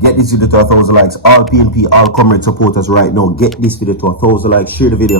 Get this video to 1,000 likes. All PNP, all comrade supporters right now, get this video to 1,000 likes. Share the video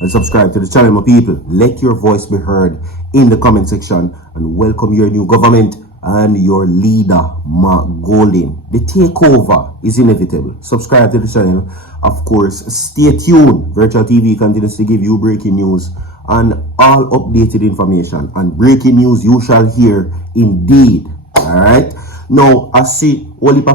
and subscribe to the channel, my people. Let your voice be heard in the comment section and welcome your new government and your leader, Mark Golding. The takeover is inevitable. Subscribe to the channel. Of course, stay tuned. Virtual TV continues to give you breaking news and all updated information. And breaking news you shall hear indeed. Alright? Now, I see all the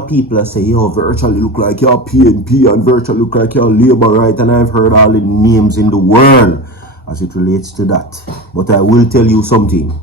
people say, yo, virtually look like you're PNP and virtually look like you're Labour, right? And I've heard all the names in the world as it relates to that. But I will tell you something.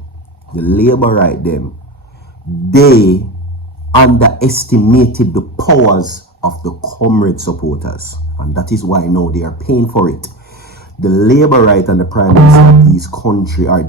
The Labour, right, them, they underestimated the powers of the comrade supporters. And that is why now they are paying for it. The Labour right and the Prime Minister of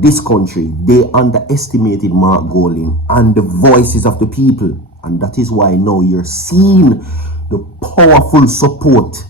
this country, they underestimated Mark Golding and the voices of the people. And that is why now you're seeing the powerful support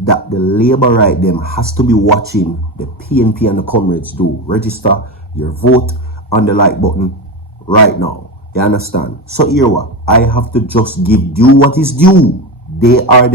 that the Labour right them has to be watching the PNP and the comrades do. Register your vote on the like button right now. You understand? So here what? I have to just give due what is due. They are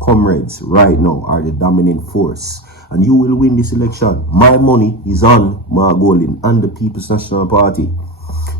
comrades right now are the dominant force. And you will win this election. My money is on Mark Golding and the People's National Party.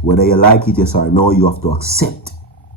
Whether you like it, yes or no, you have to accept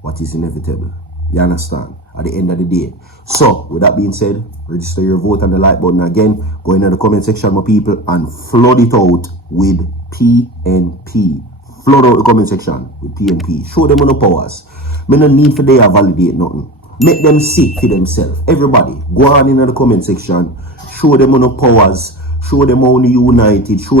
what is inevitable. You understand? At the end of the day. So, with that being said, register your vote on the like button again. Go into the comment section, my people, and flood it out with PNP. Flood out the comment section with PNP. Show them on the powers. Me no need for they to validate nothing. Make them see for themselves. Everybody, go on in the comment section. Show them on the powers. Show them on the united. Show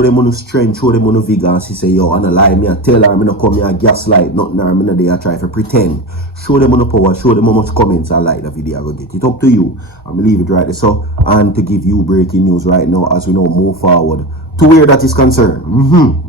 them on the strength. Show them on the vigor. And she say, yo, I don't lie. Me I tell her, I'm not come here gaslight. Nothing. I'm not there try to pretend. Show them on the power. Show them how much comments I like the video. I go get it up to you. I'm leave it right there. So, and to give you breaking news right now as we know move forward to where that is concerned.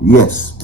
Yes.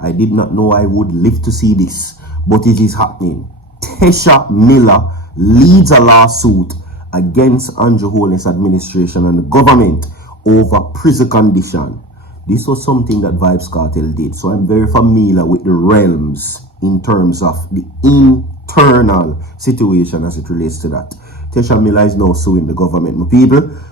I did not know I would live to see this, but it is happening. Tesha Miller leads a lawsuit against Andrew Holness administration and the government over prison condition. This was something that Vibes Cartel did, so I'm very familiar with the realms in terms of the internal situation as it relates to that. Tesha Miller is now suing the government. My people,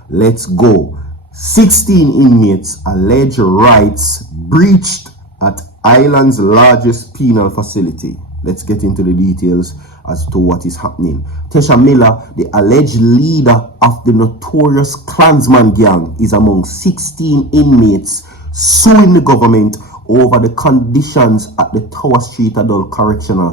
let's go. 16 inmates alleged rights breached at Ireland's largest penal facility. Let's get into the details as to what is happening. Tesha Miller, the alleged leader of the notorious Klansman gang, is among 16 inmates suing the government over the conditions at the Tower Street Adult Correctional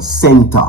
Center,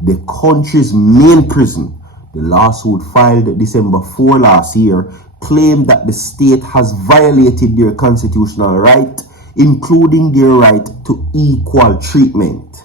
the country's main prison. The lawsuit filed December 4 last year claimed that the state has violated their constitutional right, including their right to equal treatment.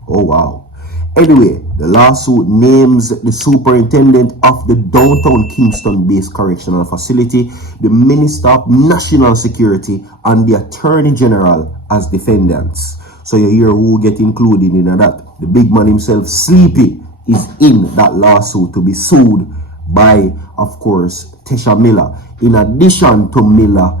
Oh wow. Anyway, the lawsuit names the superintendent of the downtown Kingston-based correctional facility, the Minister of National Security, and the Attorney General as defendants. So you hear who get included in that. The big man himself, Sleepy, is in that lawsuit to be sued by, of course, Tesha Miller. In addition to Miller,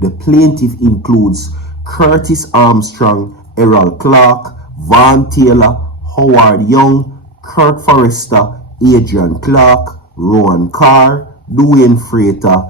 the plaintiff includes Curtis Armstrong, Errol Clark, Von Taylor, Howard Young, Kirk Forrester, Adrian Clark, Rowan Carr, Dwayne Frater,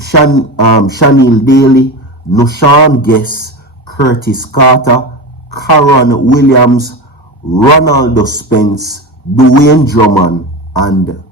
Shanil Daly, Nushan Guess, Curtis Carter, Karen Williams, Ronaldo Spence, Dwayne Drummond, and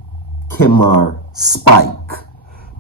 Kemar Spike.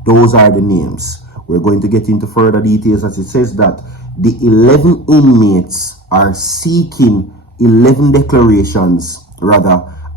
Those are the names. We're going to get into further details as it says that the 11 inmates are seeking 11 declarations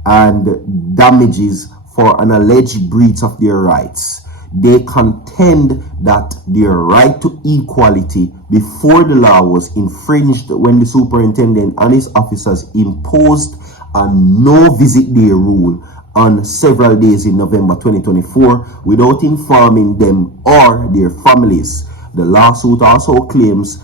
and damages for an alleged breach of their rights. They contend that their right to equality before the law was infringed when the superintendent and his officers imposed a no-visit day rule on several days in November 2024 without informing them or their families. The lawsuit also claims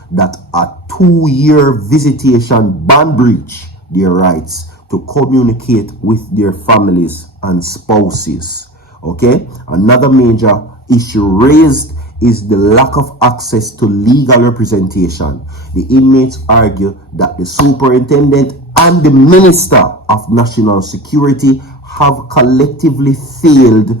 that a 2-year visitation ban breached their rights to communicate with their families and spouses. Okay, another major issue raised is the lack of access to legal representation. The inmates argue that the superintendent and the Minister of National Security have collectively failed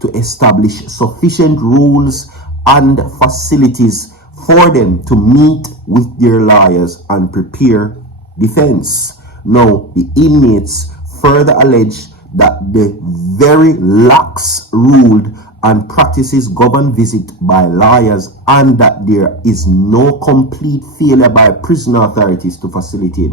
to establish sufficient rules and facilities for them to meet with their lawyers and prepare defense. Now, the inmates further allege that the very lax ruled and practices govern visit by lawyers and that there is no complete failure by prison authorities to facilitate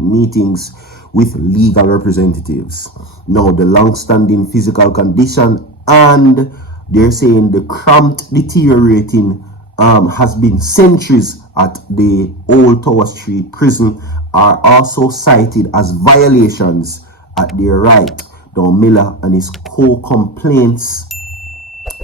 meetings with legal representatives. Now, the long-standing physical condition and they're saying the cramped deteriorating has been centuries at the Old Tower Street prison are also cited as violations at their right. Don Miller and his co-complaints,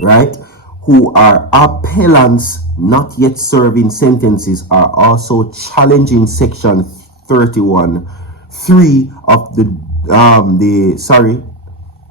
right, who are appellants not yet serving sentences, are also challenging section 31(3) of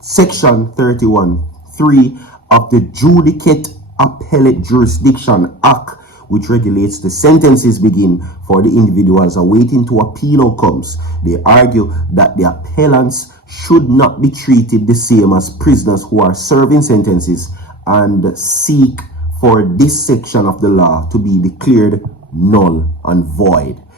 section 31(3) of the Judicate Appellate Jurisdiction Act, which regulates the sentences begin for the individuals awaiting to appeal outcomes. They argue that the appellants should not be treated the same as prisoners who are serving sentences and seek for this section of the law to be declared null and void.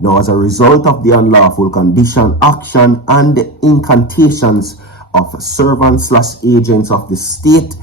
Now, as a result of the unlawful condition, action, and the incantations of servants/agents of the state,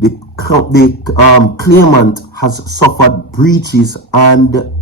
the claimant has suffered breaches and,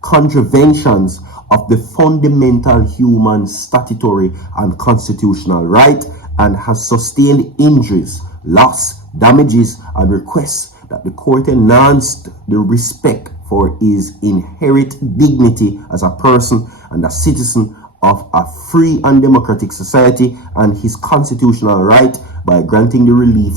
contraventions of the fundamental human, statutory, and constitutional right, and has sustained injuries, loss, damages, and requests that the court enhanced the respect for his inherent dignity as a person and a citizen of a free and democratic society and his constitutional right by granting the relief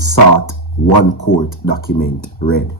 sought. One court document read.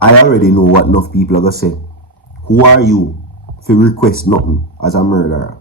I already know what enough people are going to say. Who are you to request nothing as a murderer?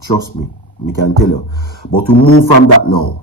Trust me, I can tell you. But to move from that now,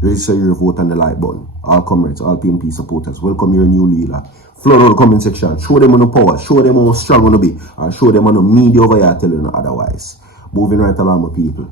register your vote on the like button. All comrades, all PNP supporters, welcome your new leader. Flood out the comment section. Show them on the power. Show them how strong on the be. And show them on the media over here telling you otherwise. Moving right along with people.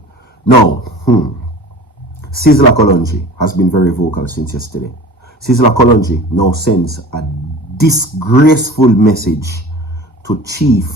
Now, Sizzla Kalonji has been very vocal since yesterday. Sizzla Kalonji now sends a disgraceful message to Chief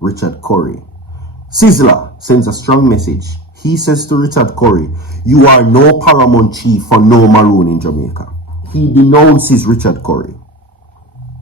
Richard Currie. Sizzla sends a strong message. He says to Richard Currie, you are no paramount chief for no maroon in Jamaica. He denounces Richard Currie.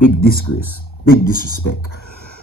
Big disgrace, big disrespect.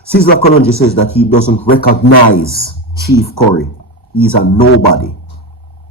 Sizzla Kalonji says that he doesn't recognize Chief Currie. He's a nobody.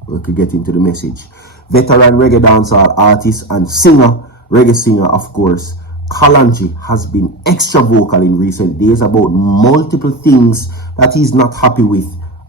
We could get into the message. Veteran reggae dancehall artist and singer, reggae singer, of course, Kalonji has been extra vocal in recent days about multiple things that he's not happy with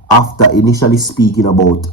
after initially speaking about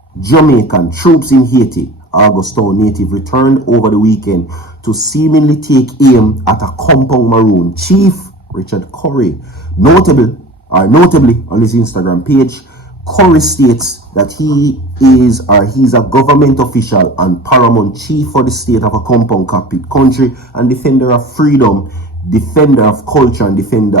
Jamaican troops in Haiti. Augustown native returned over the weekend to seemingly take aim at a compound maroon. Chief Richard Currie, notably on his Instagram page, Currie states that he's a government official and paramount chief for the state of a compound captive country and defender of freedom, defender of culture, and defender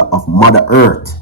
of Mother Earth.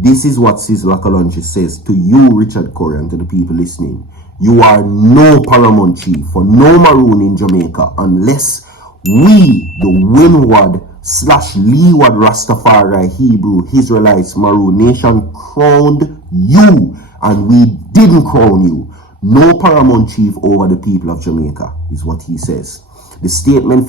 This is what Sizzla Kalonji says to you, Richard Currie, and to the people listening. You are no paramount chief for no maroon in Jamaica unless we, the Windward/Leeward Rastafari Hebrew Israelites Maroon Nation, crowned you, and we didn't crown you. No paramount chief over the people of Jamaica, is what he says. The statement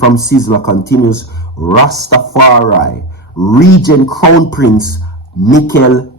from Sizzla continues, Rastafari, Regent Crown Prince Mikel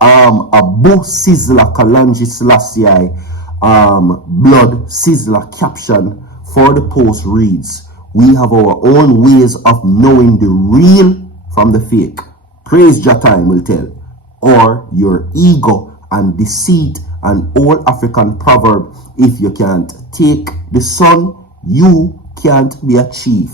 Abu Sizzla Kalonji Selassie Blood Sizzla caption for the post reads, we have our own ways of knowing the real from the fake. Praise Jah time will tell. Or your ego and deceit, an old African proverb, if you can't take the sun, you can't be a chief.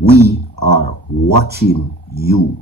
We are watching you.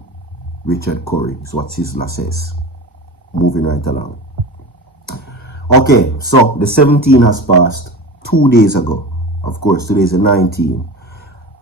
Richard Currie is what Sizzla says. Moving right along. Okay, so the 17th has passed 2 days ago. Of course, today is the 19th.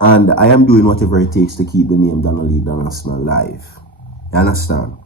And I am doing whatever it takes to keep the name Donna alive. You understand?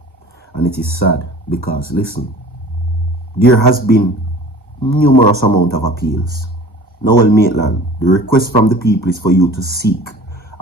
And it is sad because, listen, There has been numerous amount of appeals. Noel Maitland, the request from the people is for you to seek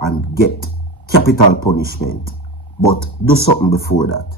and get capital punishment. But do something before that.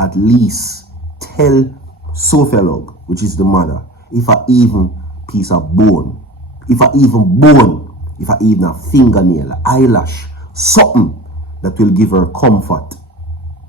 At least tell Sophia Log, which is the mother, if I even piece of bone, if I even a fingernail, eyelash, something that will give her comfort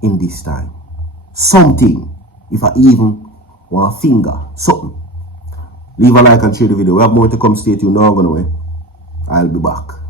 in this time. Something, if I even want a finger, something. Leave a like and share the video. We have more to come. Stay tuned. Now I'm going away. I'll be back.